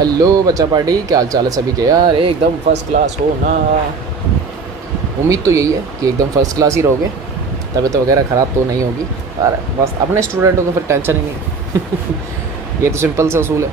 Hello बच्चा party, क्या हाल चाल है सभी के यार। एकदम फर्स्ट क्लास हो ना। उम्मीद तो यही है कि एकदम फर्स्ट क्लास ही रहोगे, तबीयत वगैरह ख़राब तो नहीं होगी। और बस अपने स्टूडेंटों को फिर टेंशन ही नहीं। ये तो सिंपल सा उसूल है।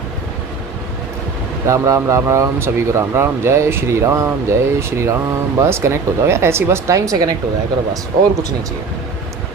राम राम राम राम सभी को राम राम, जय श्री राम जय श्री राम। बस कनेक्ट हो जाओ यार, ऐसी बस टाइम से कनेक्ट हो जाया करो, बस और कुछ नहीं चाहिए।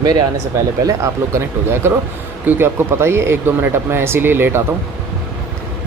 मेरे आने से पहले पहले आप लोग कनेक्ट हो जाया करो, क्योंकि आपको पता ही है 1-2 मिनट अब मैं इसीलिए लेट आता हूँ,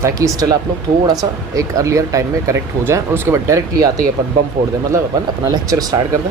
ताकि स्टिल आप लोग थोड़ा सा एक अर्लियर टाइम में करेक्ट हो जाएं और उसके बाद डायरेक्टली आते ही अपन बम फोड़ दें, मतलब अपन अपना लेक्चर स्टार्ट कर दें।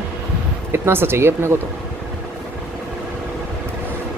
इतना सा चाहिए अपने को। तो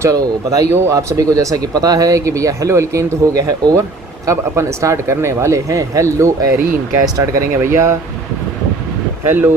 चलो बधाई हो आप सभी को, जैसा कि पता है कि भैया हेलो एल्केन तो हो गया है ओवर। अब अपन स्टार्ट करने वाले हैं हेलो एरीन। क्या स्टार्ट करेंगे भैया? हेलो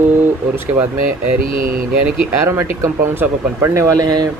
और उसके बाद में एरीन, यानी कि एरोमेटिक कंपाउंड्स अब अपन पढ़ने वाले हैं।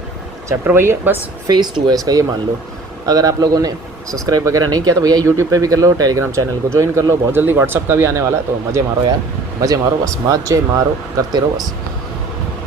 चैप्टर भैया बस फेज़ 2 है इसका, ये मान लो। अगर आप लोगों ने सब्सक्राइब वगैरह नहीं किया तो भैया यूट्यूब पे भी कर लो, टेलीग्राम चैनल को ज्वाइन कर लो, बहुत जल्दी व्हाट्सअप का भी आने वाला है। तो मज़े मारो यार, मज़े मारो, बस मज़े मारो, करते रहो, बस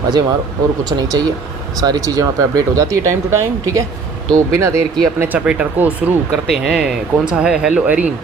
मज़े मारो और कुछ नहीं चाहिए। सारी चीज़ें वहाँ पे अपडेट हो जाती है टाइम टू टाइम, ठीक है। तो बिना देर किए अपने चैप्टर को शुरू करते हैं। कौन सा है? हेलो एरीन,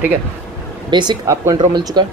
ठीक है। बेसिक आपको इंट्रो मिल चुका है।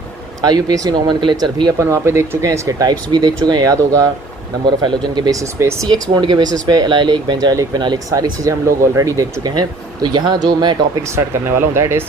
IUPAC नोमेनक्लेचर भी अपन वहाँ पे देख चुके हैं, इसके टाइप्स भी देख चुके हैं, याद होगा। नंबर ऑफ हैलोजन के बेसिस पे, CX बॉन्ड के बेसिस पे, एलाइलिक, बेंजाइलिक, फिनाइलिक, सारी चीज़ें हम लोग ऑलरेडी देख चुके हैं। तो यहाँ जो मैं टॉपिक स्टार्ट करने वाला हूँ that is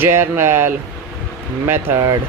general method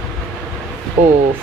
of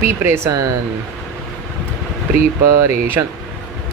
preparation.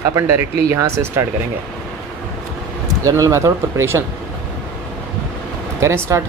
Upon directly यहाँ से स्टार्ट करेंगे। जनरल मेथड प्रिपरेशन करें स्टार्ट,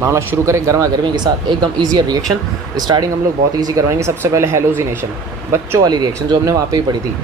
मामला शुरू करें गर्मा गर्मी के साथ। एकदम ईजी रिएक्शन स्टार्टिंग हम लोग बहुत ईजी करवाएंगे। सबसे पहले हेलोजिनेशन, बच्चों वाली रिएक्शन जो हमने वहाँ पे ही पढ़ी थी।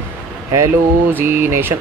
हेलोजिनेशन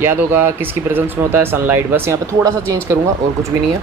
याद होगा किसकी प्रेजेंस में होता है? सनलाइट। बस यहाँ पे थोड़ा सा चेंज करूँगा और कुछ भी नहीं है।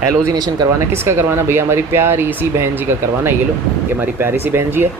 हेलोजिनेशन करवाना किसका करवाना भैया? हमारी प्यारी सी बहन जी का करवाना। ये लो, ये हमारी प्यारी सी बहन जी है।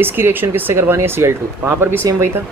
इसकी रिएक्शन किससे करवानी है? Cl2। वहाँ पर भी सेम वही था,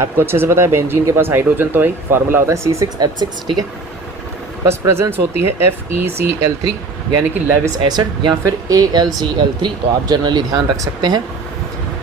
आपको अच्छे से पता है। बेंजीन के पास हाइड्रोजन तो वही फार्मूला होता है C6H6, ठीक है। बस प्रेजेंस होती है FeCl3 यानी कि लेविस एसिड, या फिर AlCl3। तो आप जनरली ध्यान रख सकते हैं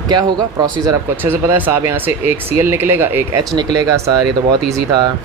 क्या होगा। प्रोसीजर आपको अच्छे से पता है साहब। यहाँ से एक Cl निकलेगा, एक H निकलेगा। सर ये तो बहुत इजी था।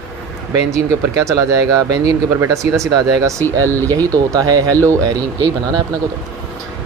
बेंजीन के ऊपर क्या चला जाएगा? बेंजीन के ऊपर बेटा सीधा सीधा आ जाएगा Cl। यही तो होता है हेलो एरीन, यही बनाना है अपने को। तो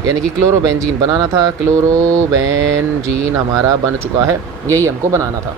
यानी कि क्लोरोबेंजीन बनाना था। क्लोरोबेंजीन हमारा बन चुका है, यही हमको बनाना था।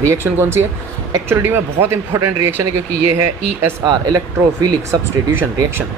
रिएक्शन कौन सी है? एक्चुअली में बहुत इंपॉर्टेंट रिएक्शन है, क्योंकि ये है ESR, इलेक्ट्रोफिलिक सब्स्टिट्यूशन रिएक्शन।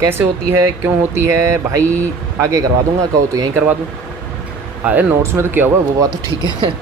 कैसे होती है, क्यों होती है भाई? आगे करवा दूंगा, कहो तो यहीं करवा दूँ। अरे नोट्स में तो क्या हुआ वो बात तो ठीक है,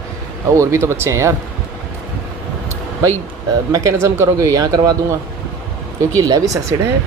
और भी तो बच्चे हैं यार भाई। मैकेनिज्म करोगे यहाँ करवा दूंगा, क्योंकि लेविस एसिड है,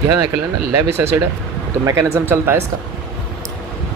ध्यान रख लेना, लेविस एसिड है तो मैकेनिज्म चलता है इसका,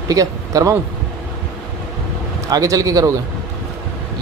ठीक है। करवाऊँ? आगे चल के करोगे?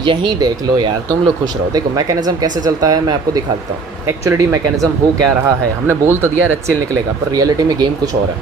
यहीं देख लो यार, तुम लोग खुश रहो। देखो मैकेनिज्म कैसे चलता है मैं आपको दिखाता हूँ। एक्चुअली मैकेनिज्म हो क्या रहा है, हमने बोल तो दिया HCl निकलेगा, पर रियलिटी में गेम कुछ और है।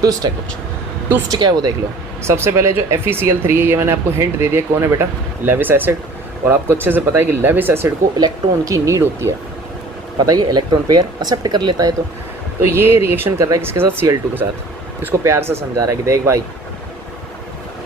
ट्विस्ट है कुछ। ट्विस्ट क्या है वो देख लो। सबसे पहले जो FeCl3 है, ये मैंने आपको हिंट दे दिया कौन है बेटा? Lewis acid. और आपको अच्छे से पता है कि लेविस एसिड को इलेक्ट्रॉन की नीड होती है, पता ही है। इलेक्ट्रॉन पेयर एक्सेप्ट कर लेता है। तो ये रिएक्शन कर रहा है किसके साथ? Cl2 के साथ। इसको प्यार से समझा रहा है कि देख भाई,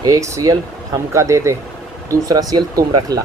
एक Cl हमका दे दे, दूसरा Cl तुम रख ला।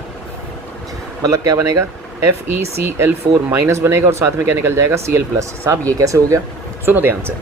मतलब क्या बनेगा? FeCl4 माइनस बनेगा और साथ में क्या निकल जाएगा? Cl+। साहब ये कैसे हो गया? सुनो ध्यान से।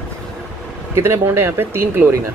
कितने बॉन्ड है यहाँ पे? 3 क्लोरीन है।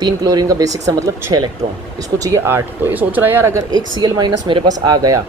3 क्लोरीन का बेसिक सा मतलब 6 इलेक्ट्रॉन, इसको चाहिए 8। तो ये सोच रहा है यार अगर एक Cl- मेरे पास आ गया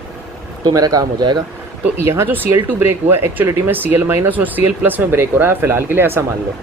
तो मेरा काम हो जाएगा। तो यहाँ जो Cl2 ब्रेक हुआ है एक्चुअली में Cl- और Cl+ में ब्रेक हो रहा है फिलहाल के लिए, ऐसा मान लो।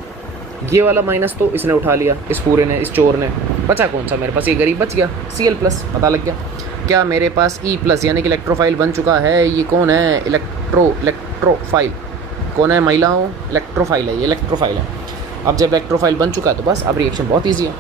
ये वाला माइनस तो इसने उठा लिया, इस पूरे ने, इस चोर ने। बचा कौन सा मेरे पास? ये गरीब बच गया, Cl+। पता लग गया क्या? मेरे पास E+ यानी कि इलेक्ट्रोफाइल बन चुका है। ये कौन है? इलेक्ट्रोफाइल। कौन है महिलाओं? इलेक्ट्रोफाइल है, ये इलेक्ट्रोफाइल है। अब जब इलेक्ट्रोफाइल बन चुका है तो बस अब रिएक्शन बहुत ईजी है,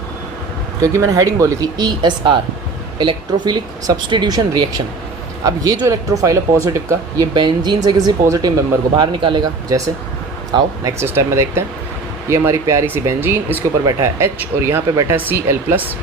क्योंकि मैंने हेडिंग बोली थी ESR, इलेक्ट्रोफिलिक सब्स्टिट्यूशन रिएक्शन। अब ये जो इलेक्ट्रोफाइल है पॉजिटिव का, ये बेंजीन से किसी पॉजिटिव मेंबर को बाहर निकालेगा। जैसे आओ नेक्स्ट स्टेप में देखते हैं। ये हमारी प्यारी सी बेंजीन, इसके ऊपर बैठा है H और यहाँ पे बैठा है Cl+।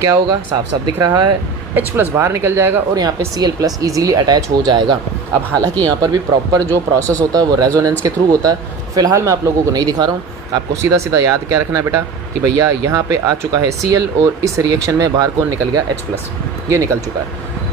क्या होगा? साफ साफ दिख रहा है, H+ बाहर निकल जाएगा और यहाँ पे Cl+ ईजिली अटैच हो जाएगा। अब हालांकि यहाँ पर भी प्रॉपर जो प्रोसेस होता है वो रेजोनेंस के थ्रू होता है। फिलहाल मैं आप लोगों को नहीं दिखा रहा हूँ। आपको सीधा सीधा याद क्या रखना है बेटा कि भैया यहाँ पे आ चुका है Cl और इस रिएक्शन में बाहर कौन निकल गया? H+। ये निकल चुका है।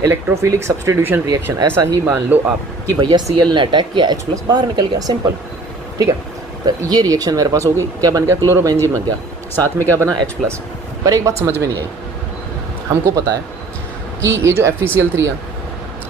इलेक्ट्रोफिलिक सब्स्टिट्यूशन रिएक्शन, ऐसा ही मान लो आप कि भैया Cl ने अटैक किया, H+ बाहर निकल गया, सिंपल। ठीक है। तो ये रिएक्शन मेरे पास हो गई, क्या बन गया, क्लोरोबेंजीन बन गया, साथ में क्या बना H+। पर एक बात समझ में नहीं आई, हमको पता है कि ये जो FeCl3 है,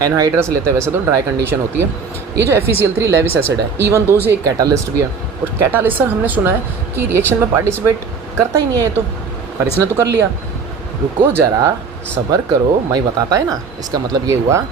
एनहाइड्रस लेते हैं वैसे तो ड्राई कंडीशन होती है, ये जो FeCl3 लेविस एसिड है, इवन दो से एक कैटालिस्ट भी है, और कैटालिस्ट सर हमने सुना है कि रिएक्शन में पार्टिसिपेट करता ही नहीं है ये तो, पर इसने तो कर लिया। रुको ज़रा, सब्र करो, मैं बताता है ना। इसका मतलब ये हुआ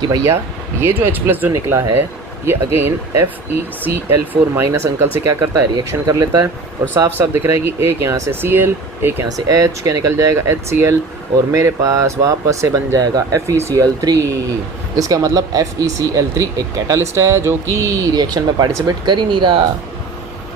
कि भैया ये जो H+ जो निकला है ये अगेन FeCl4 माइनस अंकल से क्या करता है, रिएक्शन कर लेता है, और साफ साफ दिख रहा है कि एक यहाँ से Cl, एक यहाँ से H, क्या निकल जाएगा, HCl, और मेरे पास वापस से बन जाएगा FeCl3। इसका मतलब FeCl3 एक कैटालिस्ट है जो कि रिएक्शन में पार्टिसिपेट कर ही नहीं रहा,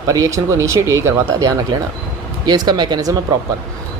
पर रिएक्शन को इनिशिएट यही करवाता है, ध्यान रख लेना। ये इसका मैकेनिज्म है प्रॉपर।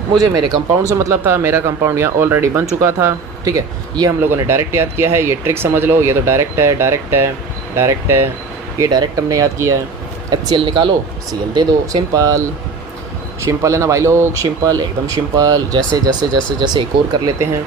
मुझे मेरे कंपाउंड से मतलब था, मेरा कंपाउंड यहाँ ऑलरेडी बन चुका था, ठीक है। ये हम लोगों ने डायरेक्ट याद किया है, ये ट्रिक समझ लो, ये तो डायरेक्ट है, डायरेक्ट है, डायरेक्ट है, ये डायरेक्ट हमने याद किया है। HCl निकालो, Cl दे दो, सिंपल सिंपल है ना भाई लोग, सिंपल, एकदम सिंपल। जैसे जैसे जैसे जैसे एक और कर लेते हैं।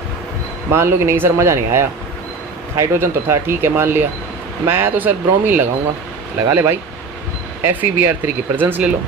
मान लो कि नहीं सर मज़ा नहीं आया, हाइड्रोजन तो था, ठीक है मान लिया, मैं तो सर ब्रोमीन लगाऊंगा, लगा ले भाई। FeBr3 की प्रेजेंस ले लो,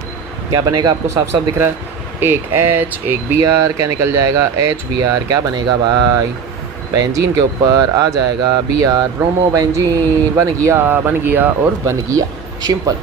क्या बनेगा आपको साफ साफ दिख रहा है, एक H एक Br, क्या निकल जाएगा, HBr, क्या बनेगा भाई, बेंजीन के ऊपर आ जाएगा Br, ब्रोमो बेंजीन, बन गया और बन गया, सिंपल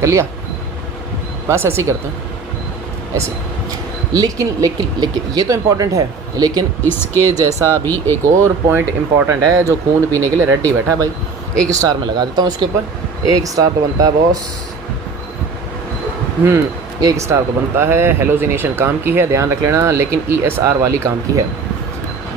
कर लिया। बस ऐसे ही करते हैं, ऐसे। लेकिन लेकिन लेकिन ये तो इम्पोर्टेंट है, लेकिन इसके जैसा भी एक और पॉइंट इम्पॉर्टेंट है जो खून पीने के लिए रेडी बैठा है भाई। 1 स्टार में लगा देता हूँ इसके ऊपर, 1 स्टार तो बनता है बॉस, 1 स्टार तो बनता है। हेलोजिनेशन काम की है, ध्यान रख लेना, लेकिन ESR वाली काम की है।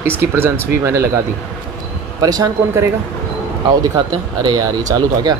इसकी प्रेजेंस भी मैंने लगा दी, परेशान कौन करेगा, आओ दिखाते हैं। अरे यार ये चालू था क्या,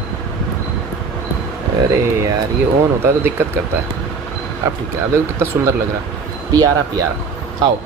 अरे यार ये ऑन होता है तो दिक्कत करता है। अब ठीक है, अब देखो कितना सुंदर लग रहा है, प्यारा प्यारा। आओ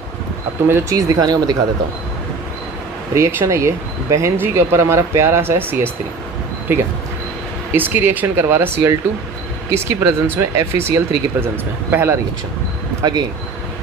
अब तुम्हें जो चीज़ दिखाने को मैं दिखा देता हूँ। रिएक्शन है ये, बहन जी के ऊपर हमारा प्यारा सा है CS3, ठीक है। इसकी रिएक्शन करवा रहा है Cl2, किसकी प्रेजेंस में, FeCl3 की प्रेजेंस में, पहला रिएक्शन। अगेन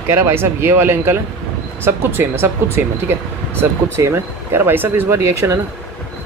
कह रहा भाई साहब ये वाले अंकल हैं, सब कुछ सेम है, सब कुछ सेम है, ठीक है, सब कुछ सेम है। कह रहा भाई साहब इस बार रिएक्शन है ना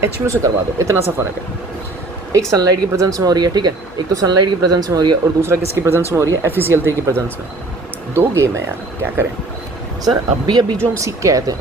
H से करवा दो, इतना सा फ़र्क है। एक सनलाइट की प्रेजेंस में हो रही है, ठीक है, एक तो सनलाइट की प्रेजेंस में हो रही है और दूसरा किसकी प्रेजेंस में हो रही है, FeCl3 की प्रेजेंस में। 2 गेम है यार, क्या करें सर। अभी जो हम सीख के आए थे,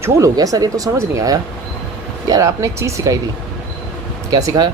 झोल हो गया सर, ये तो समझ नहीं आया यार। आपने एक चीज़ सिखाई थी, क्या सिखाया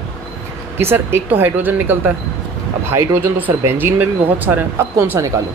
कि सर एक तो हाइड्रोजन निकलता है, अब हाइड्रोजन तो सर बेंजीन में भी बहुत सारे हैं, अब कौन सा निकालें,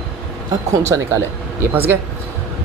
अब कौन सा निकालें, ये फंस गए।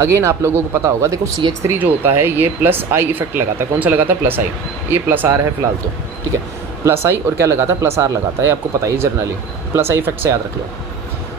अगेन आप लोगों को पता होगा, देखो CH3 जो होता है ये +I इफेक्ट लगाता है, कौन सा लगाता है, +I, ये +R है फिलहाल तो, ठीक है, +I और क्या लगाता है, +R लगाता है, आपको पता ही जनरली, +I इफेक्ट से याद रख लो।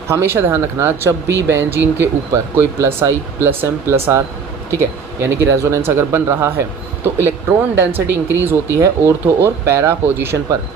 हमेशा ध्यान रखना, जब भी बेंजीन के ऊपर कोई +I +M +R, ठीक है, यानी कि रेजोनेंस अगर बन रहा है तो इलेक्ट्रॉन डेंसिटी इंक्रीज़ होती है ऑर्थो और पैरा पोजीशन पर।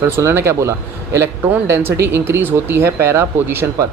फिर सुन लेना क्या बोला, इलेक्ट्रॉन डेंसिटी इंक्रीज़ होती है पैरा पोजीशन पर,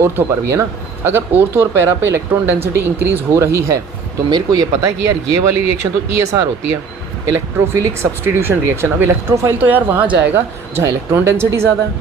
ऑर्थो पर भी है ना। अगर ऑर्थो और पैरा पे इलेक्ट्रॉन डेंसिटी इंक्रीज़ हो रही है तो मेरे को ये पता है कि यार ये वाली रिएक्शन तो ESR होती है, इलेक्ट्रोफिलिक सब्सटीट्यूशन रिएक्शन। अब इलेक्ट्रोफाइल तो यार वहाँ जाएगा जहाँ इलेक्ट्रॉन डेंसिटी ज़्यादा है,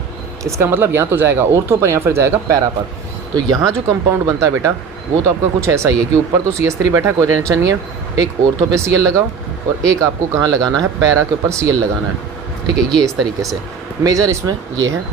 इसका मतलब यहाँ तो जाएगा ऑर्थो पर या फिर जाएगा पैरा पर। तो यहाँ जो कंपाउंड बनता है बेटा वो तो आपका कुछ ऐसा ही है कि ऊपर तो CH3 बैठा, कोई टेंशन नहीं है, एक ऑर्थो पे Cl लगाओ और एक आपको कहाँ लगाना है, पैरा के ऊपर Cl लगाना है, ठीक है। ये इस तरीके से मेजर इसमें ये है,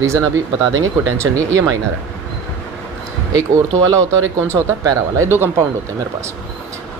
रीज़न अभी बता देंगे, कोई टेंशन नहीं है, ये माइनर है। एक ऑर्थो वाला होता है और एक कौन सा होता है, पैरा वाला, ये 2 कंपाउंड होते हैं मेरे पास,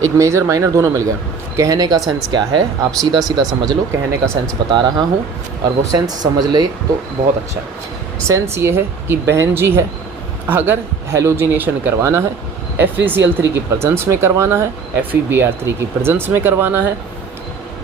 एक मेजर माइनर दोनों मिल गए। कहने का सेंस क्या है, आप सीधा सीधा समझ लो, कहने का सेंस बता रहा हूँ और वो सेंस समझ ले तो बहुत अच्छा है। सेंस ये है कि बहन जी है, अगर हेलोजिनेशन करवाना है FeCl3 की प्रेजेंस में करवाना है, FeBr3 की प्रेजेंस में करवाना है,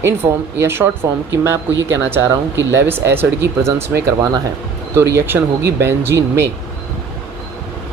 इन फॉर्म या शॉर्ट फॉर्म कि मैं आपको ये कहना चाह रहा हूँ कि लेविस एसिड की प्रेजेंस में करवाना है तो रिएक्शन होगी बेंजीन में,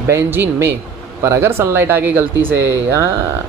बेंजीन में। पर अगर सनलाइट आ गई गलती से यहाँ,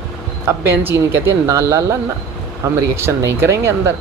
अब बेंजीन कहती है ना ला ला ना, हम रिएक्शन नहीं करेंगे अंदर।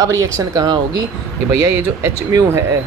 अब रिएक्शन कहाँ होगी कि भैया ये जो H है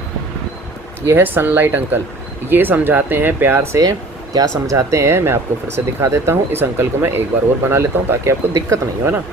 ये है सनलाइट अंकल, ये समझाते हैं प्यार से, क्या समझाते हैं मैं आपको फिर से दिखा देता हूँ। इस अंकल को मैं एक बार और बना लेता हूँ ताकि आपको दिक्कत नहीं हो ना,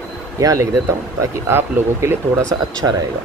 यहाँ लिख देता हूँ ताकि आप लोगों के लिए थोड़ा सा अच्छा रहेगा।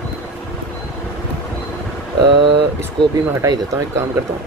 इसको भी मैं हटा ही देता हूँ, एक काम करता हूँ,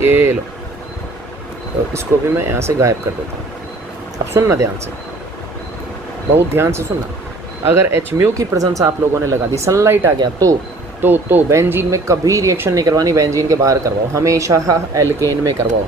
ये लो, तो इसको भी मैं यहाँ से गायब कर देता हूँ। अब सुनना ध्यान से, बहुत ध्यान से सुनना। अगर H की प्रेजेंस आप लोगों ने लगा दी, सनलाइट आ गया तो तो बेंजीन में कभी रिएक्शन नहीं करवानी, बेंजीन के बाहर करवाओ, हमेशा एल्केन में करवाओ।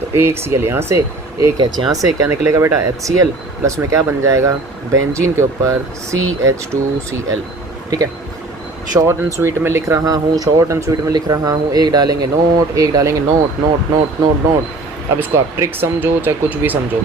तो एक Cl यहाँ से, एक H यहाँ से, क्या निकलेगा बेटा HCl, प्लस में क्या बन जाएगा बेंजीन के ऊपर CH2Cl। ठीक है, शॉर्ट एंड स्वीट में लिख रहा हूँ, शॉर्ट एंड स्वीट में लिख रहा हूँ। एक डालेंगे नोट, एक डालेंगे note note note note note. अब इसको आप ट्रिक समझो चाहे कुछ भी समझो,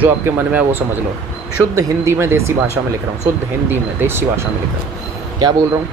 जो आपके मन में है वो समझ लो। शुद्ध हिंदी में देसी भाषा में लिख रहा हूँ, शुद्ध हिंदी में देसी भाषा में लिख रहा हूँ। क्या बोल रहा हूँ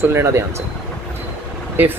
सुन लेना ध्यान से। इफ़,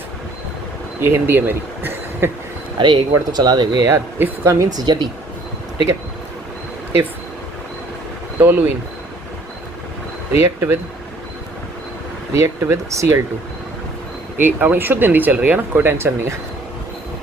ये हिंदी है मेरी अरे एक वर्ड तो चला देंगे यार। इफ़ का मीन्स यदि, ठीक है। If toluene react with Cl2, ये अब शुद्ध हिंदी चल रही है ना, कोई टेंशन नहीं है।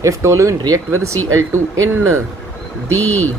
If toluene react with Cl2 in the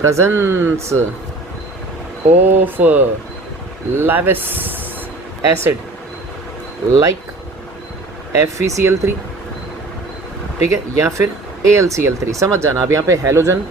presence of Lewis acid like FeCl3, ठीक है, या फिर AlCl3। समझ जाना। अब यहाँ पे हेलोजन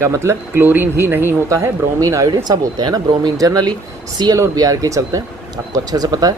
का मतलब क्लोरीन ही नहीं होता है, ब्रोमीन आयोडीन सब होते हैं ना। ब्रोमीन जनरली Cl और Br के चलते हैं, आपको अच्छे से पता है।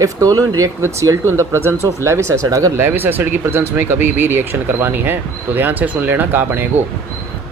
If toluene react with Cl2 in the presence of Lewis acid, अगर लेविस एसिड की प्रेजेंस में कभी भी रिएक्शन करवानी है तो ध्यान से सुन लेना, क्या बनेगो,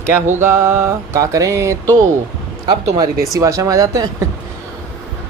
क्या होगा, क्या करें। तो अब तुम्हारी देसी भाषा में आ जाते हैं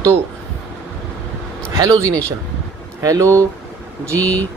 तो हेलोजिनेशन, हेलोजिनेशन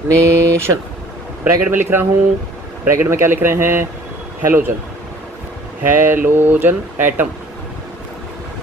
ब्रैकेट में लिख रहा हूँ, ब्रैकेट में क्या लिख रहे हैं, halogen, halogen atom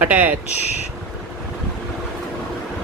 attach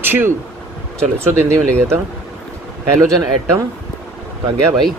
to, चलो इसको हिंदी में लिख देता हूँ, हेलोजन एटम कहाँ गया भाई,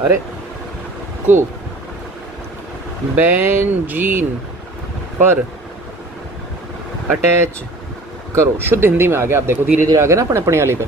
अरे को बेंजीन पर अटैच करो। शुद्ध हिंदी में आ गया, आप देखो धीरे धीरे आ गया ना अपने अपने वाली पे।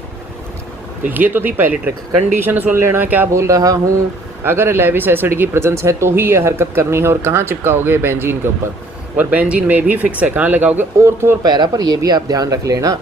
तो ये तो थी पहली ट्रिक। कंडीशन सुन लेना, क्या बोल रहा हूँ, अगर लेविस एसिड की प्रेजेंस है तो ही ये हरकत करनी है। और कहाँ चिपकाओगे, बेंजीन के ऊपर, और बेंजीन में भी फिक्स है कहाँ लगाओगे, ऑर्थो और पैरा पर, ये भी आप ध्यान रख लेना।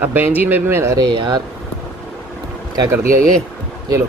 अब बेंजीन में भी मैं, अरे यार क्या कर दिया ये लो,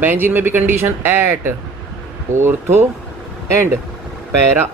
बेंजीन में भी condition at ortho and para.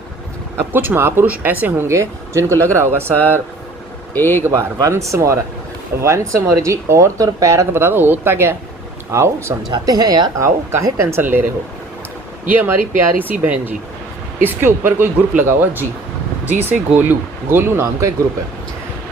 अब कुछ महापुरुष ऐसे होंगे जिनको लग रहा होगा सर एक बार वंस मोर जी, और तो पैरा तो बता दो होता क्या है। आओ समझाते हैं यार, आओ काहे टेंशन ले रहे हो। ये हमारी प्यारी सी बहन जी, इसके ऊपर कोई ग्रुप लगा हुआ जी से गोलू नाम का एक ग्रुप है।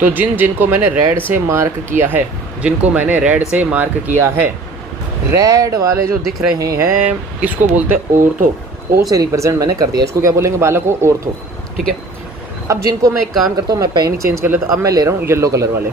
तो जिनको मैंने रेड से मार्क किया है, रेड वाले जो दिख रहे हैं इसको बोलते हैं ऑर्थो। ओ से रिप्रेजेंट मैंने कर दिया, इसको क्या बोलेंगे बालक को, ऑर्थो। ठीक है, अब जिनको मैं एक काम करता हूँ, मैं पेन ही चेंज कर लेता हूँ। अब मैं ले रहा हूँ येलो कलर वाले,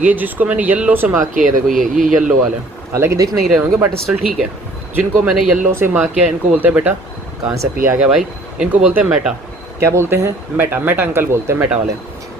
ये जिसको मैंने येलो से मार्क किया है, देखो ये येलो वाले, हालांकि दिख नहीं रहे होंगे बट स्टिल ठीक है। जिनको मैंने येलो से मार्क किया इनको बोलते हैं बेटा, कहाँ से पी आ गया भाई, इनको बोलते हैं मेटा। क्या बोलते हैं, मेटा अंकल बोलते हैं, मेटा वाले।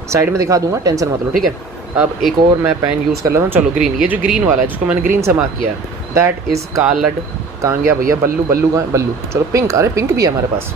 साइड में दिखा दूंगा, टेंशन मत लो, ठीक है। अब एक और मैं पेन यूज़ कर लेता हूँ, चलो ग्रीन। ये जो ग्रीन वाला है जिसको मैंने ग्रीन से मार्क किया है, दैट इज़ कॉल्ड, कहाँ गया भैया, बल्लू का बल्लू। चलो पिंक, अरे पिंक भी है हमारे पास,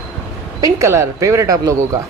पिंक कलर फेवरेट आप लोगों का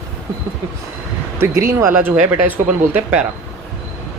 तो ग्रीन वाला जो है बेटा, इसको अपन बोलते हैं पैरा।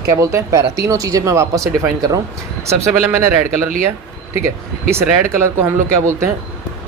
क्या बोलते हैं, पैरा। तीनों चीज़ें मैं वापस से डिफाइन कर रहा हूँ। सबसे पहले मैंने रेड कलर लिया, ठीक है। इस रेड कलर को हम लोग क्या बोलते हैं,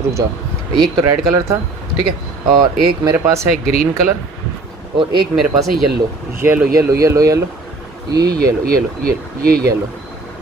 रुक जाओ, एक तो रेड कलर था, ठीक है, और एक मेरे पास है ग्रीन कलर, और एक मेरे पास है येलो,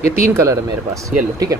ये तीन कलर है मेरे पास, येलो, ठीक है।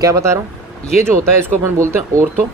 क्या बता रहा हूँ, ये जो होता है इसको अपन बोलते हैं ऑर्थो,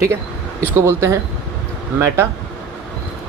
ठीक है, इसको बोलते हैं मेटा,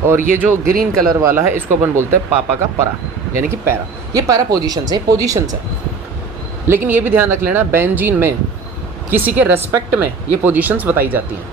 और ये जो ग्रीन कलर वाला है इसको अपन बोलते हैं पापा का परा, यानी कि पैरा। ये पैरा पोजीशंस है, लेकिन ये भी ध्यान रख लेना, बेंजीन में किसी के रेस्पेक्ट में ये पोजीशंस बताई जाती हैं।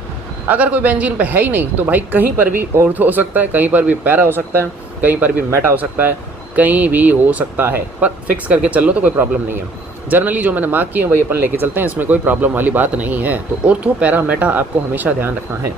अगर कोई बेंजीन पे है ही नहीं तो भाई कहीं पर भी ऑर्थो हो सकता है, कहीं पर भी पैरा हो सकता है, कहीं पर भी मेटा हो सकता है, कहीं भी हो सकता है, पर फिक्स करके चल लो तो कोई प्रॉब्लम नहीं है। जनरली जो मैंने मार्क किए हैं वही अपन लेके चलते हैं, इसमें कोई प्रॉब्लम वाली बात नहीं है। तो ऑर्थो पैरा मेटा आपको हमेशा ध्यान रखना है।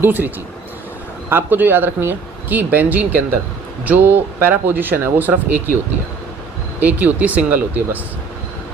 दूसरी चीज़ आपको जो याद रखनी है कि बेंजीन के अंदर जो पैरा पोजीशन है वो सिर्फ एक ही होती है, सिंगल होती है बस।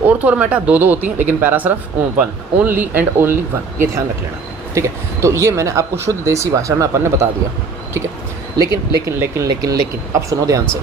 ऑर्थो और मेटा दो होती हैं, लेकिन पैरा सिर्फ one, only and only one, ये ध्यान रख लेना, ठीक है। तो ये मैंने आपको शुद्ध देसी भाषा में अपन ने बता दिया, ठीक है। लेकिन अब सुनो ध्यान से,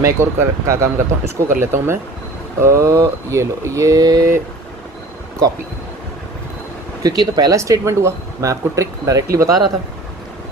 मैं एक और का काम करता हूँ, इसको कर लेता हूँ मैं, ये लो, ये कॉपी, क्योंकि ये तो पहला स्टेटमेंट हुआ, मैं आपको ट्रिक डायरेक्टली बता रहा था।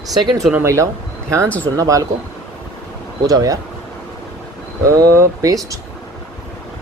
सेकंड सुनो महिलाओं, ध्यान से सुनना, बाल को हो जाओ यार, पेस्ट।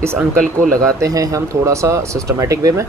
इस अंकल को लगाते हैं हम थोड़ा सा सिस्टमेटिक वे में,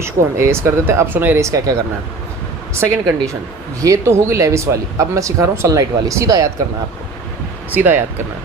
इसको हम एरेस कर देते हैं। अब सुना एरेस क्या क्या करना है। सेकंड कंडीशन, ये तो होगी लेविस वाली, अब मैं सिखा रहा हूँ सनलाइट वाली, सीधा याद करना है आपको, सीधा याद करना है।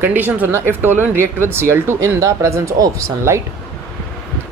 कंडीशन सुनना, if toluene react with Cl2 in the presence of sunlight,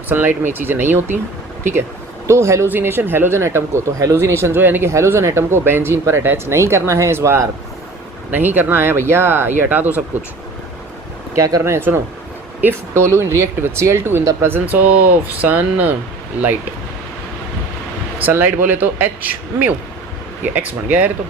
sunlight में ये चीज़ें नहीं होती हैं, ठीक है। तो हेलोजिनेशन, हेलोजन एटम को, तो हेलोजिनेशन जो यानी कि हेलोजन एटम को बेंजीन पर अटैच नहीं करना है, इस बार नहीं करना है भैया, ये हटा दो सब कुछ। क्या करना है सुनो, if toluene react with Cl2 in the presence of sunlight, sunlight बोले तो H म्यू, ये X बन गया यार तो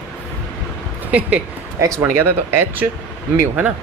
X बन गया था तो H म्यू है ना।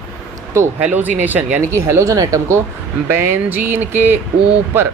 तो हेलोजिनेशन यानी कि हेलोजन एटम को बेंजीन के ऊपर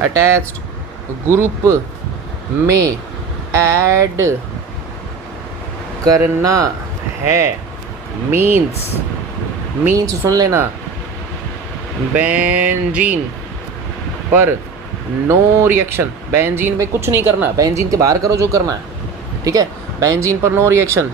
अटैच्ड ग्रुप में ऐड करना है। मीन्स सुन लेना, बेंजीन पर नो रिएक्शन, बेंजीन में कुछ नहीं करना, बेंजीन के बाहर करो जो करना है, ठीक है। बेंजीन पर नो रिएक्शन,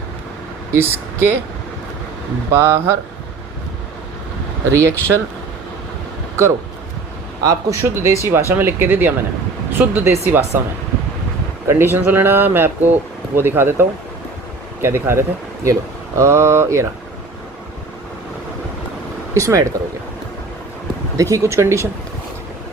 इसके बाहर रिएक्शन करो। आपको शुद्ध देसी भाषा में लिख के दे दिया मैंने, शुद्ध देसी भाषा में। कंडीशन सुन लेना, मैं आपको वो दिखा देता हूँ, क्या दिखा रहे थे, ये लो, ये रहा, इसमें ऐड करोगे। देखिए कुछ कंडीशन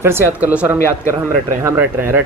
फिर से याद कर लो सर, हम याद कर रहे हैं, हम रट रहे हैं,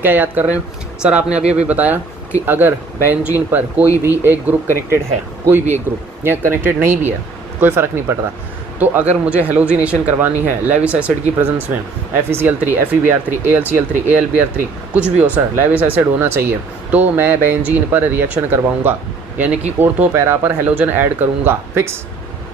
क्या याद कर रहे हैं सर? आपने अभी बताया कि अगर बेंजीन पर कोई भी एक ग्रुप कनेक्टेड है, कोई भी एक ग्रुप या कनेक्टेड नहीं भी है, कोई फ़र्क नहीं पड़ रहा, तो अगर मुझे हेलोजिनेशन करवानी है लेविस एसिड की प्रेजेंस में, FeCl3, FeBr3, AlCl3, AlBr3, कुछ भी हो सर, लेविस एसिड होना चाहिए, तो मैं बेंजीन पर रिएक्शन करवाऊंगा, यानी कि ऑर्थो पैरा पर हेलोजन ऐड करूंगा, फिक्स।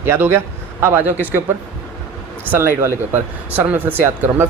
याद हो गया? अब आ जाओ किसके ऊपर, सनलाइट वाले के ऊपर। सर मैं फिर से याद कर रहा हूँ,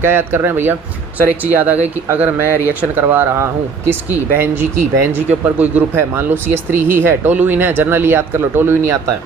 क्या याद कर रहे हैं भैया? सर एक चीज़ याद आ गई कि अगर मैं रिएक्शन करवा रहा हूँ किसकी, बहन जी के ऊपर कोई ग्रुप है, मान लो CH3 ही है, टोलुइन है, जनरली याद कर लो, टोलुइन ही आता है,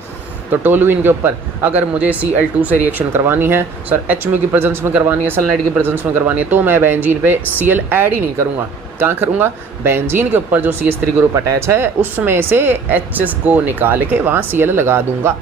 तो टोलुइन के ऊपर अगर मुझे Cl2 से रिएक्शन करवानी है सर, HMU की प्रेजेंस में करवानी है, सनलाइट की प्रेजेंस में करवानी है, तो मैं बेंजीन पे Cl ऐड ही नहीं करूँगा। कहाँ करूँगा? बेंजीन के ऊपर जो CH3 ग्रुप अटैच है उसमें से H को निकाल के वहाँ Cl लगा दूँगा।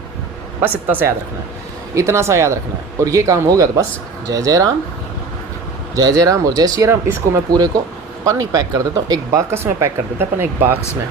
बस इतना सा याद रखना है, इतना सा याद रखना है, और ये काम हो गया तो बस जय जय राम और जय श्री राम। इसको मैं पूरे को पन्नी पैक कर देता हूँ, एक बाक्स में पैक कर देता है अपन, एक बाक्स में,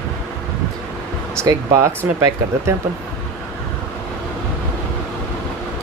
इसका एक बाक्स में पैक कर देते हैं अपन।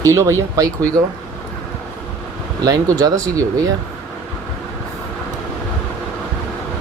ये लो भैया, पाइक हुई गवा, लाइन को ज़्यादा सीधी हो गई यार,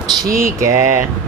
ठीक है।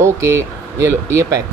ओके, ये लो, ये पैक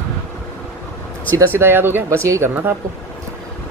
सीधा सीधा याद हो गया, बस यही करना था आपको।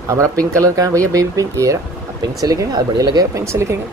हमारा पिंक कलर का है भैया, बेबी पिंक, ये रहा, पिंक से लिखेंगे, आज बढ़िया लगेगा पिंक से लिखेंगे।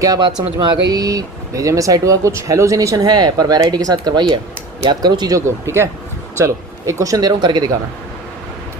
क्या बात समझ में आ गई? भेजे में साइट हुआ कुछ, हेलोजिनेशन है पर वैरायटी के साथ करवाइए, याद करो चीज़ों को, ठीक है। चलो एक क्वेश्चन दे रहा हूँ, करके दिखाना,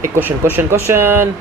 एक क्वेश्चन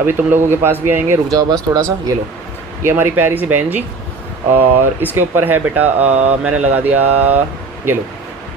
अभी तुम लोगों के पास भी आएंगे, रुक जाओ बस थोड़ा सा। ये लो, ये हमारी प्यारी सी बहन जी, और इसके ऊपर है बेटा, मैंने लगा दिया, ये लो,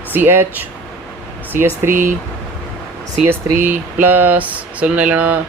CH3 प्लस सुन लेना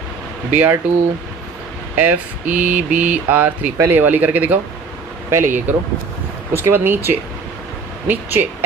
Br2 FeBr3। पहले ये वाली करके दिखाओ, पहले ये करो, उसके बाद नीचे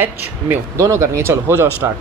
H म्यू, दोनों करनी है। चलो हो जाओ स्टार्ट,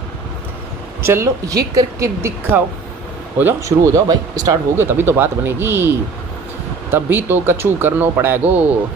चलो ये करके दिखाओ, हो जाओ, शुरू हो जाओ भाई, स्टार्ट हो गए तभी तो बात बनेगी, तभी तो कछु करना पड़ेगो।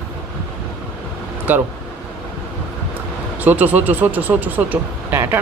करो, सोचो टाटा,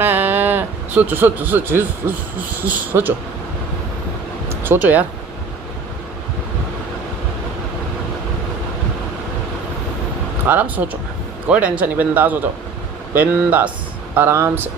सोचो यार, आराम से सोचो, कोई टेंशन नहीं, बिंदास हो जाओ, बिंदास आराम से।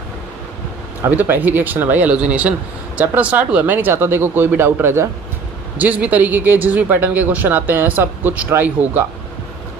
अभी तो पहली रिएक्शन है भाई, हेलोजिनेशन चैप्टर स्टार्ट हुआ है, मैं नहीं चाहता देखो कोई भी डाउट रह जाए। जिस भी तरीके के, जिस भी पैटर्न के क्वेश्चन आते हैं सब कुछ ट्राई होगा,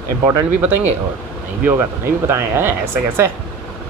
इम्पोर्टेंट भी बताएंगे और नहीं भी होगा तो नहीं भी बताएंगे, ऐसे कैसे,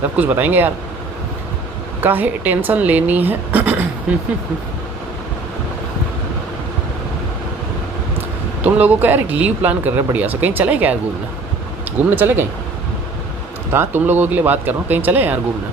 सब कुछ बताएंगे यार, काहे टेंशन लेनी है। तुम लोगों का यार एक लीव प्लान कर रहे हैं बढ़िया से, कहीं चले क्या यार घूमने चले कहीं? हाँ तुम लोगों के लिए बात कर रहा हूँ, कहीं चले यार घूमने।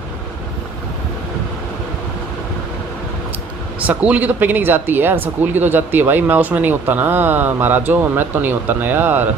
स्कूल की तो पिकनिक जाती है यार, स्कूल की तो जाती है भाई, मैं उसमें नहीं होता ना महाराजो, मैं तो नहीं होता ना यार,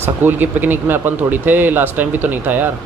स्कूल की पिकनिक में अपन थोड़ी थे, लास्ट टाइम भी तो नहीं था यार।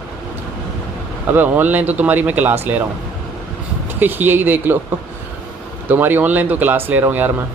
अबे ऑनलाइन तो तुम्हारी मैं क्लास ले रहा हूँ यही देख लो तुम्हारी ऑनलाइन तो क्लास ले रहा हूँ यार मैं।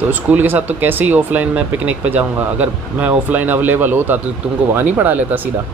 तो स्कूल के साथ तो कैसे ही ऑफलाइन मैं पिकनिक पे जाऊँगा। अगर मैं ऑफलाइन अवेलेबल होता तो तुमको वहाँ नहीं पढ़ा लेता, सीधा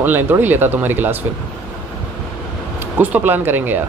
ऑनलाइन थोड़ी लेता तुम्हारी क्लास। फिर कुछ तो प्लान करेंगे यार,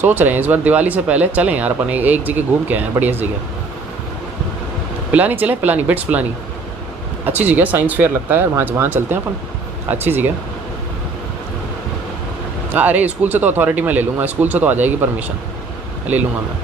सोच रहे हैं इस बार दिवाली से पहले चलें यार अपन एक जगह घूम के आए बढ़िया जगह। पिलानी चले, पिलानी, बिट्स पिलानी अच्छी जगह, साइंस फेयर लगता है यार, वहाँ चलते हैं अपन, अच्छी जगह। हाँ अरे स्कूल से तो अथॉरिटी में ले लूँगा, स्कूल से तो आ जाएगी परमिशन, ले लूँगा मैं।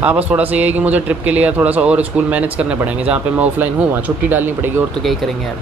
हाँ बस थोड़ा सा ये है कि मुझे ट्रिप के लिए थोड़ा सा और स्कूल मैनेज करने पड़ेंगे। जहाँ पे मैं ऑफलाइन हूँ वहाँ छुट्टी डालनी पड़ेगी, और तो क्या ही करेंगे यार,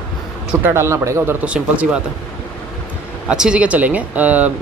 छुट्टा डालना पड़ेगा उधर, तो सिंपल सी बात है। अच्छी जगह चलेंगे,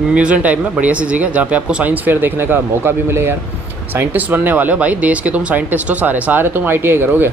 म्यूज़ियम टाइप में बढ़िया सी जगह, जहाँ पे आपको साइंस फेयर देखने का मौका भी मिले यार। साइंटिस्ट बनने वाले हो भाई, देश के तुम साइंटिस्ट हो, सारे तुम ITI करोगे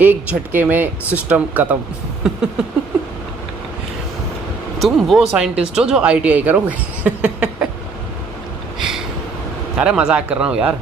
एक झटके में सिस्टम खत्म तुम वो साइंटिस्ट हो जो ITI करोगे अरे मजाक कर रहा हूँ यार,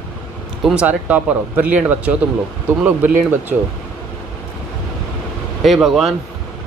तुम सारे टॉपर हो, ब्रिलियंट बच्चे हो तुम लोग ब्रिलियंट बच्चे हो। हे भगवान,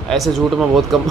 ऐसे झूठ में बहुत कम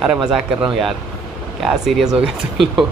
अरे मजाक कर रहा हूँ यार, क्या सीरियस हो गए तुम लोग।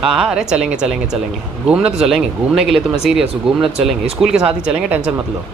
हाँ अरे चलेंगे घूमने तो चलेंगे, घूमने के लिए तो मैं सीरियस हूँ, घूमने तो चलेंगे, स्कूल के साथ ही चलेंगे, टेंशन मत लो।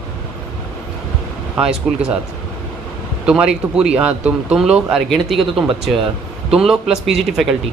हाँ स्कूल के साथ तुम्हारी तो पूरी, हाँ तुम लोग, अरे गिनती के तो तुम बच्चे हो यार, तुम लोग प्लस PGT फैकल्टी।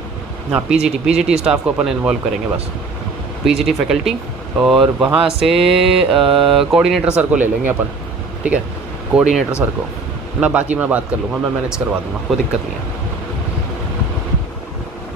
हाँ PGT स्टाफ को अपन इन्वॉल्व करेंगे बस, PGT फैकल्टी, और वहाँ से कोऑर्डिनेटर सर को ले लेंगे अपन, ठीक है, कोऑर्डिनेटर सर को मैं बात कर लूँगा, मैं मैनेज करवा दूँगा, कोई दिक्कत नहीं है।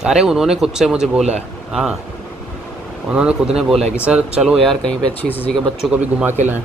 अरे उन्होंने खुद से मुझे बोला है, हाँ उन्होंने खुद ने बोला है कि सर चलो यार कहीं पे अच्छी सी जगह बच्चों को भी घुमा के लाएं,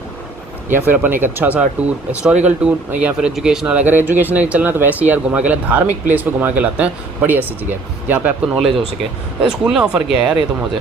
या फिर अपन एक अच्छा सा टूर, हिस्टोरिकल टूर या फिर एजुकेशनल, अगर एजुकेशनल चलना तो वैसे ही यार घुमा के लाए, धार्मिक प्लेस पे घुमा के लाते हैं, बढ़िया सी जगह जहाँ पे आपको नॉलेज हो सके। तो स्कूल ने ऑफ़र किया यार ये तो मुझे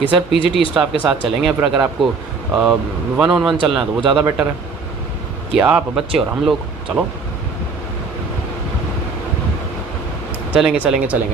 कि सर PGT स्टाफ के साथ चलेंगे, या फिर अगर आपको 1-on-1 चलना है तो वो ज़्यादा बेटर है कि आप बच्चे और हम लोग चलो चलेंगे,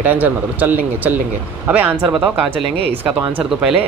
टेंशन मत लो, चल लेंगे। अबे आंसर बताओ कहाँ चलेंगे, इसका तो आंसर दो पहले,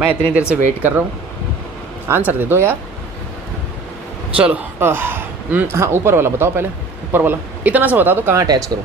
मैं इतनी देर से वेट कर रहा हूँ, आंसर दे दो यार। चलो हाँ ऊपर वाला बताओ पहले, ऊपर वाला इतना सा बता दो कहाँ अटैच करूँ।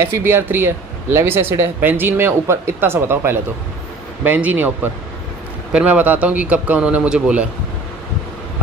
FeBr3 है, लेविस एसिड है, बेंजीन में ऊपर, इतना सा बताओ पहले तो, बेंजीन है ऊपर, फिर मैं बताता हूँ कि कब का उन्होंने मुझे बोला है।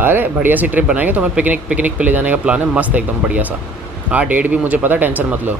अरे बढ़िया सी ट्रिप बनाएंगे, तो मैं पिकनिक पे ले जाने का प्लान है, मस्त एकदम बढ़िया सा। हाँ डेट भी मुझे पता है, टेंशन मत लो,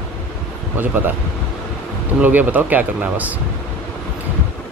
मुझे पता है, तुम लोग ये बताओ क्या करना है बस।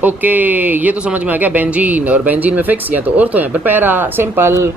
ओके ये तो समझ में आ गया, बेंजीन, और बेंजीन में फिक्स या तो ऑर्थो है, पर पैरा, सिंपल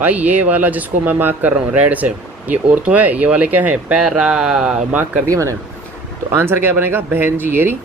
भाई। ये वाला जिसको मैं मार्क कर रहा हूँ रेड से, ये ऑर्थो है, ये वाले क्या है, पैरा, मार्क कर दिया मैंने। तो आंसर क्या बनेगा, बहनजी येरी,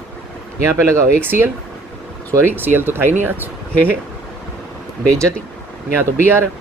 यहाँ पे लगाओ एक Cl, सॉरी Cl तो था ही नहीं आज, हे बेइज्जती, यहाँ तो Br है,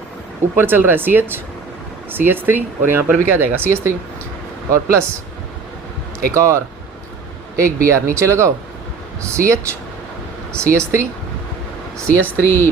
ऊपर चल रहा है CH3, और यहाँ पर भी क्या जाएगा CH3, और प्लस एक और एक Br नीचे लगाओ, CH3,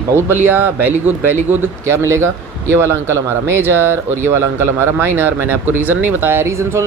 बहुत बढ़िया, वेरी गुड। क्या मिलेगा, ये वाला अंकल हमारा मेजर और ये वाला अंकल हमारा माइनर। मैंने आपको रीज़न नहीं बताया, रीज़न सुन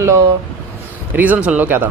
लो क्या था।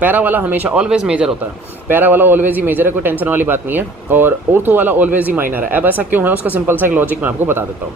पैरा वाला हमेशा ऑलवेज मेजर होता है, पैरा वाला ऑलवेज ही मेजर है, कोई टेंशन वाली बात नहीं है, और ऑर्थो वाला ऑलवेज ही माइनर है। अब ऐसा क्यों है, उसका सिंपल सा एक लॉजिक मैं आपको बता देता हूँ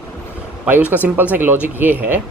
भाई। उसका सिंपल सा एक लॉजिक ये है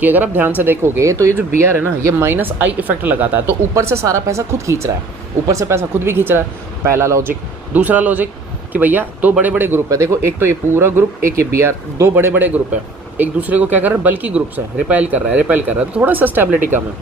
कि अगर आप ध्यान से देखोगे तो ये जो Br है ना, ये -I इफेक्ट लगाता है, तो ऊपर से सारा पैसा खुद खींच रहा है, ऊपर से पैसा खुद भी खींच रहा है, पहला लॉजिक। दूसरा लॉजिक कि भैया दो बड़े ग्रुप है, देखो एक तो ये पूरा ग्रुप, एक ये Br, दो बड़े ग्रुप है, एक दूसरे को क्या कर रहा है, बल्कि ग्रुप से रिपेल कर रहा है, तो थोड़ा सा स्टेबिलिटी कम है,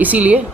इसीलिए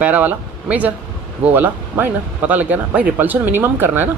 पैरा वाला मेजर, वो वाला माइनर। पता लग गया ना भाई, रिपल्शन मिनिमम करना है ना,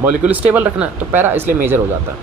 मॉलिक्यूल स्टेबल रखना है, तो पैरा इसलिए मेजर हो जाता है।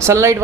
सनलाइट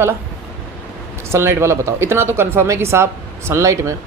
वाला बताओ, इतना तो कन्फर्म है कि साहब सनलाइट में,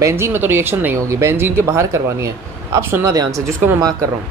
बेंजीन में तो रिएक्शन नहीं होगी, बेंजीन के बाहर करवानी है। आप सुनना ध्यान से, जिसको मैं मार्क कर रहा हूँ,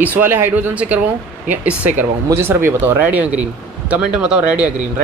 इस वाले हाइड्रोजन से करवाऊँ या इससे करवाऊँ, मुझे सिर्फ ये बताओ, रेड या ग्रीन, कमेंट में बताओ, रेड या ग्रीन,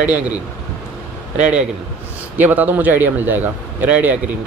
ये बता दो, मुझे आइडिया मिल जाएगा। रेड या ग्रीन,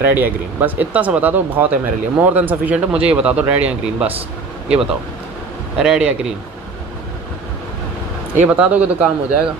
बस इतना सा बता दो, बहुत है मेरे लिए, मोर देन सफिशिएंट है। मुझे ये बता दो, रेड या ग्रीन, बस ये बताओ, रेड या ग्रीन, ये बता दोगे तो काम हो जाएगा,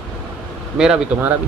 मेरा भी तुम्हारा भी।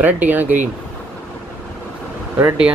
रेड या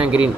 ग्रीन,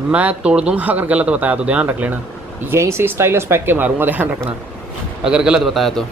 मैं तोड़ दूंगा अगर गलत बताया तो, ध्यान रख लेना। यहीं से स्टाइलस पैक के मारूंगा, ध्यान रखना अगर गलत बताया तो।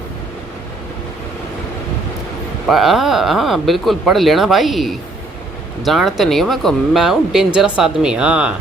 हाँ बिल्कुल पढ़ लेना भाई, जानते नहीं हो मेरे को, मैं हूँ डेंजरस आदमी। हाँ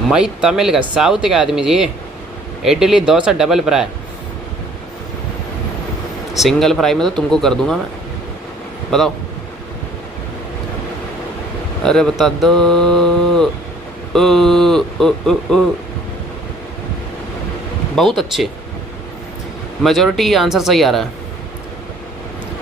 मैं तमिल का साउथ का आदमी जी। Idli dosa double fry, single fry में तो तुमको कर दूंगा मैं। बताओ, अरे बता दो। बहुत अच्छे, मेजोरिटी आंसर सही आ रहा है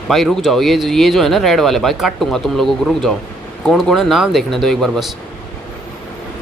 भाई। रुक जाओ, ये जो है ना रेड वाले भाई, काटूंगा तुम लोगों को, रुक जाओ। कौन कौन है नाम देखने दो एक बार बस।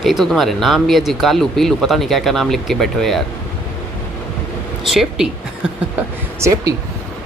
कई तो तुम्हारे नाम भी है जी, कालू पीलू पता नहीं क्या क्या नाम लिख के बैठे हो यार। सेफ्टी सेफ्टी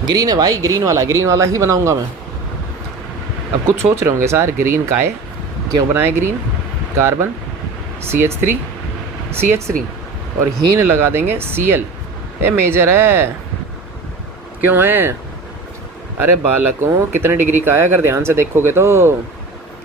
ग्रीन है भाई, ग्रीन वाला ही बनाऊंगा मैं। अब कुछ सोच रहे होंगे सर ग्रीन का है, क्यों बनाए ग्रीन? कार्बन CH3 और हीन लगा देंगे Cl। ये मेजर है, क्यों है? अरे बालकों कितने डिग्री का है अगर ध्यान से देखोगे तो।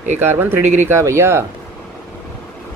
ये कार्बन 3 डिग्री का है भैया,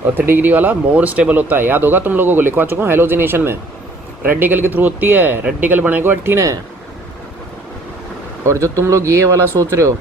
और 3 डिग्री वाला मोर स्टेबल होता है, याद होगा तुम लोगों को, लिखवा चुका हूँ हेलोजिनेशन में। रेडिकल के थ्रू होती है, रेडिकल बनेगा 18 है। और जो तुम लोग ये वाला सोच रहे हो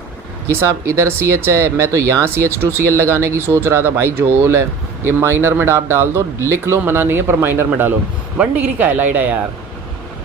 कि साहब इधर CH है, मैं तो यहाँ CH2Cl लगाने की सोच रहा था भाई, झोल है। ये माइनर में आप डाल दो, लिख लो, मना नहीं है, पर माइनर में डालो। 1 डिग्री का हाइलाइट है यार,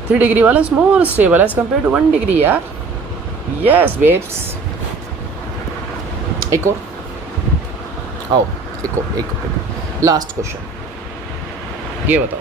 3 डिग्री वाला is more stable as compare to 1 degree यार। Yes babes. एक और आओ, एक और लास्ट क्वेश्चन। ये बताओ,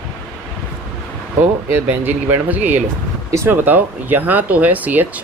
ओह ये बेंजीन की बैंड फंस गई। ये लो, इसमें बताओ, यहाँ तो है CH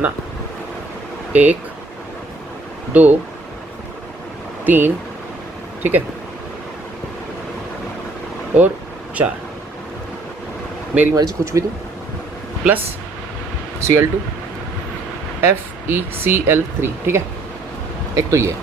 ना, 1 2 3 ठीक है, और 4, मेरी मर्जी कुछ भी दूँ, प्लस Cl2 FeCl3 ठीक है। एक तो ये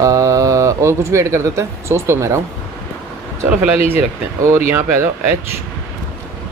और कुछ भी ऐड कर देते हैं, सोच तो मैं रहा हूँ। चलो फिलहाल इजी रखते हैं, और यहाँ पे आ जाओ H,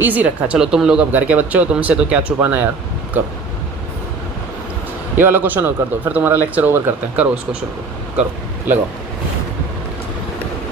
इजी रखा। चलो तुम लोग अब घर के बच्चे हो, तुमसे तो क्या छुपाना यार। करो ये वाला क्वेश्चन और कर दो, फिर तुम्हारा लेक्चर ओवर करते हैं। करो इस क्वेश्चन को, करो, लगाओ।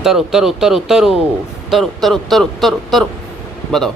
तरो तरो तरो तरो तरो तरो तरो तरो तरो, बताओ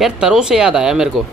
यार। तरो से याद आया मेरे को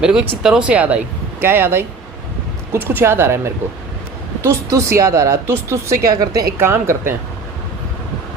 एक चीज़ तरो से याद आई। क्या याद आई? कुछ याद आ रहा है मेरे को। तुस याद आ रहा है। तुस से क्या करते हैं, एक काम करते हैं,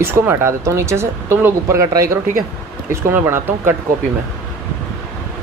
इसको मैं हटा देता हूँ नीचे से, तुम लोग ऊपर का ट्राई करो ठीक है। इसको मैं बनाता हूँ कट कॉपी में,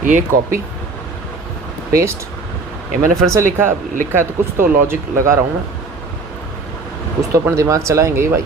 ये कॉपी पेस्ट। ये मैंने फिर से लिखा है तो कुछ तो लॉजिक लगा रहा हूँ मैं, कुछ तो अपन दिमाग चलाएंगे ही भाई।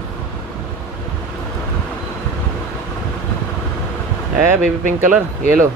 है बेबी पिंक कलर, ये लो।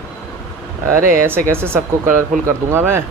अरे ऐसे कैसे, सबको कलरफुल कर दूंगा मैं,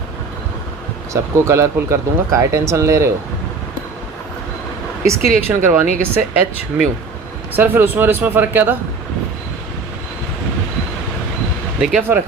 सबको कलरफुल कर दूंगा, काय टेंशन ले रहे हो। इसकी रिएक्शन करवानी है किससे? H mu. सर फिर उसमें और इसमें फ़र्क क्या था? देखिए फ़र्क,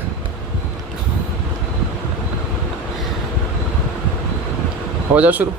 हो जाओ शुरू,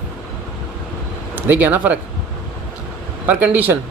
देखिए ना फ़र्क। पर कंडीशन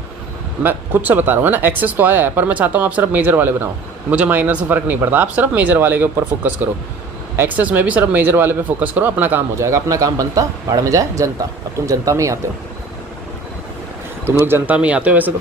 मैं खुद से बता रहा हूँ ना, एक्सेस तो आया है, पर मैं चाहता हूँ आप सिर्फ मेजर वाले बनाओ, मुझे माइनर से फ़र्क नहीं पड़ता। आप सिर्फ मेजर वाले के ऊपर फोकस करो, एक्सेस में भी सिर्फ मेजर वाले पे फोकस करो, अपना काम हो जाएगा। अपना काम बनता, भाड़ में जाए जनता। अब तुम जनता में ही आते हो, तुम लोग जनता में ही आते हो वैसे तो।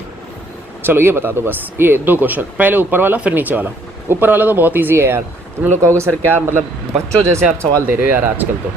चलो ये बता दो बस, ये 2 क्वेश्चन, पहले ऊपर वाला फिर नीचे वाला। ऊपर वाला तो बहुत ईजी है यार, तुम लोग कहोगे सर क्या मतलब बच्चों जैसे आप सवाल दे रहे हो यार आजकल। तो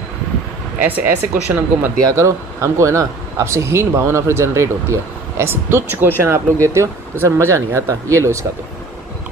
ऐसे क्वेश्चन हमको मत दिया करो, हमको है ना आपसे हीन भावना फिर जनरेट होती है। ऐसे तुच्छ क्वेश्चन आप लोग देते हो तो सर मज़ा नहीं आता। ये लो, इसका तो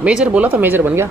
मेजर बोला था, मेजर बन गया।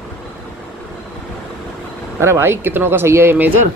अरे भाई कितनों का सही है ये मेजर।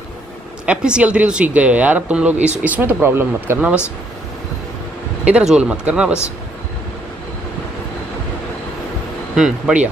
FeCl3 तो सीख गए हो यार अब तुम लोग, इसमें तो प्रॉब्लम मत करना बस, इधर झोल मत करना बस। बढ़िया।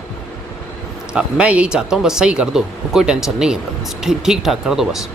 अब मैं यही चाहता हूँ बस, सही कर दो, कोई टेंशन नहीं है, बस ठीक ठाक कर दो बस।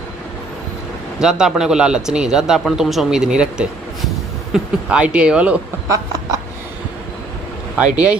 ज़्यादा अपने को लालच नहीं है, ज़्यादा अपन तुमसे उम्मीद नहीं रखते। ITI वालों ITI,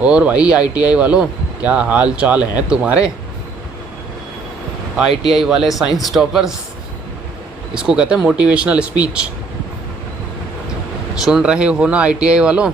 और भाई ITI वालों क्या हाल चाल हैं तुम्हारे? ITI वाले साइंस टॉपर्स, इसको कहते हैं मोटिवेशनल स्पीच। सुन रहे हो ना ITI वालों?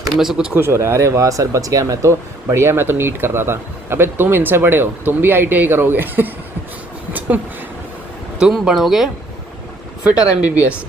तुम में से कुछ खुश हो रहा है, अरे वाह सर बच गया मैं तो, बढ़िया, मैं तो नीट कर रहा था। अबे तुम इनसे बड़े हो, तुम भी ITI करोगे। तुम बनोगे फिटर MBBS।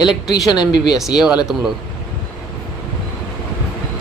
इलेक्ट्रीशियन MBBS ये वाले तुम लोग,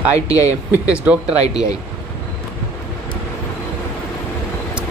ITI MBBS डॉक्टर ITI।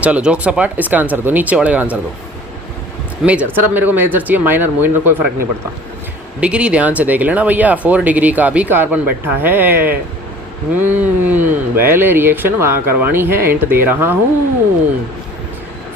चलो जोक्स अपार्ट, इसका आंसर दो, नीचे वाले का आंसर दो। मेजर सर, अब मेरे को मेजर चाहिए, माइनर माइनर कोई फ़र्क नहीं पड़ता। डिग्री ध्यान से देख लेना भैया, 4 डिग्री का भी कार्बन बैठा है। पहले रिएक्शन वहाँ करवानी है, हिंट दे रहा हूँ।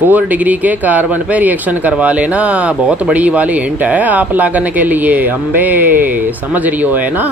4 डिग्री के कार्बन पे रिएक्शन करवा लेना, बहुत बड़ी वाली हिंट है आप लागन के लिए। अम्बे समझ रही हो है ना।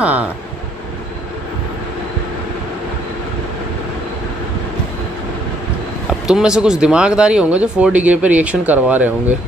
अब तुम में से कुछ दिमागदारी होंगे जो 4 डिग्री पे रिएक्शन करवा रहे होंगे।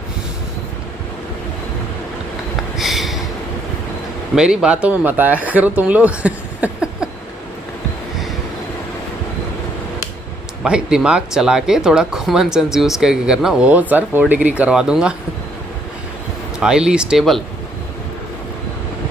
मेरी बातों में मत आया करो तुम लोग। भाई दिमाग चला के थोड़ा कॉमन सेंस यूज़ करके करना। वो सर 4 डिग्री करवा दूंगा, हाईली स्टेबल,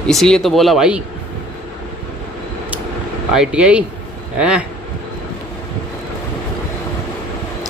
इसीलिए तो बोला भाई ITI है।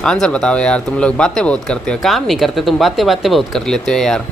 आंसर बताओ यार, तुम लोग बातें बहुत करते हो, काम नहीं करते तुम, बातें बहुत कर लेते हो यार।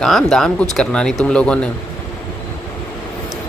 काम दाम कुछ करना नहीं तुम लोगों ने।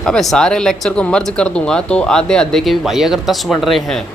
अबे सारे लेक्चर को मर्ज कर दूंगा तो आधे आधे के भी भाई अगर 10 बन रहे हैं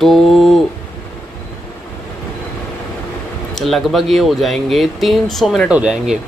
तो लगभग ये हो जाएंगे 300 मिनट हो जाएंगे।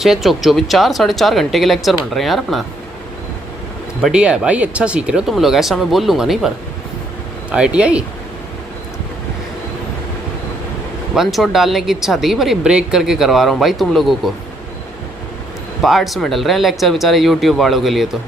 6 चौक 24, 4 साढ़े 4 घंटे के लेक्चर बन रहे हैं यार अपना। बढ़िया है भाई, अच्छा सीख रहे हो तुम लोग, ऐसा मैं बोल लूँगा नहीं। पर ITI 1 शॉट डालने की इच्छा थी पर ये ब्रेक करके करवा रहा हूँ भाई तुम लोगों को। पार्ट्स में डल रहे हैं लेक्चर बेचारे यूट्यूब वालों के लिए, तो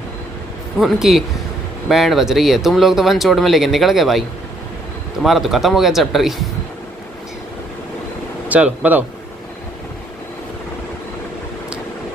उनकी बैंड बज रही है। तुम लोग तो 1 शॉट में लेके निकल गए भाई, तुम्हारा तो ख़त्म हो गया चैप्टर ही। चलो बताओ।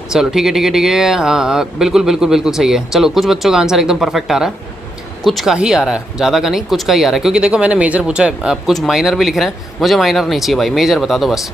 चलो ठीक है, हाँ बिल्कुल सही है। चलो कुछ बच्चों का आंसर एकदम परफेक्ट आ रहा है, कुछ का ही आ रहा है, ज़्यादा का नहीं, कुछ का ही आ रहा है। क्योंकि देखो मैंने मेजर पूछा है, अब कुछ माइनर भी लिख रहे हैं, मुझे माइनर नहीं चाहिए भाई, मेजर बता दो बस।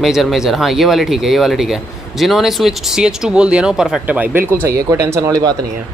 मेजर हाँ ये वाले ठीक है, जिन्होंने CH2 बोल दिया ना वो परफेक्ट है भाई, बिल्कुल सही है, कोई टेंशन वाली बात नहीं है।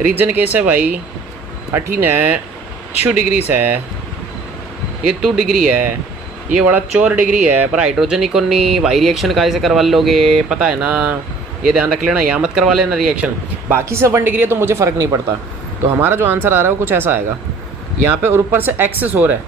रीजन केस है भाई, 18 है, 2 डिग्री है, ये 2 डिग्री है, ये बड़ा 4 डिग्री है। पर हाइड्रोजन इकोनी भाई रिएक्शन कहाँ से करवा लोगे, पता है ना, ये ध्यान रख लेना, यहाँ मत करवा लेना रिएक्शन। बाकी से 1 डिग्री है तो मुझे फ़र्क नहीं पड़ता। तो हमारा जो आंसर आ रहा है वो कुछ ऐसा आएगा यहाँ पे, और ऊपर से एक्सेस हो रहा है,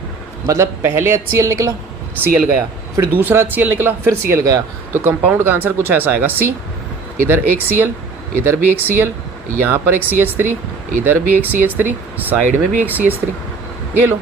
मतलब पहले HCl निकला, Cl गया, फिर दूसरा HCl निकला, फिर Cl गया, तो कंपाउंड का आंसर कुछ ऐसा आएगा। C, इधर एक Cl, इधर भी एक Cl, यहाँ पर एक CH3, इधर भी एक CH3, साइड में भी एक CH3, ये लो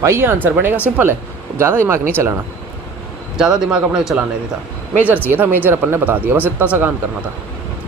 भाई, ये आंसर बनेगा। सिंपल है, ज़्यादा दिमाग नहीं चलाना, ज़्यादा दिमाग अपने चलाना नहीं था। मेजर चाहिए था, मेजर अपन ने बता दिया, बस इतना सा काम करना था।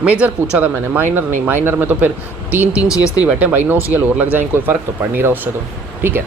मेजर पूछा था मैंने, माइनर नहीं। माइनर में तो फिर 3 CH3 बैठे भाई, 9 Cl और लग जाएंगे, कोई फ़र्क तो पड़ नहीं रहा उससे। तो ठीक है,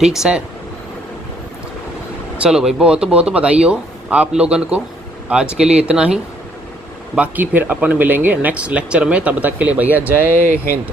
ठीक से। चलो भाई बहुत बधाई हो आप लोगों को, आज के लिए इतना ही। बाकी फिर अपन मिलेंगे नेक्स्ट लेक्चर में, तब तक के लिए भैया जय हिंद।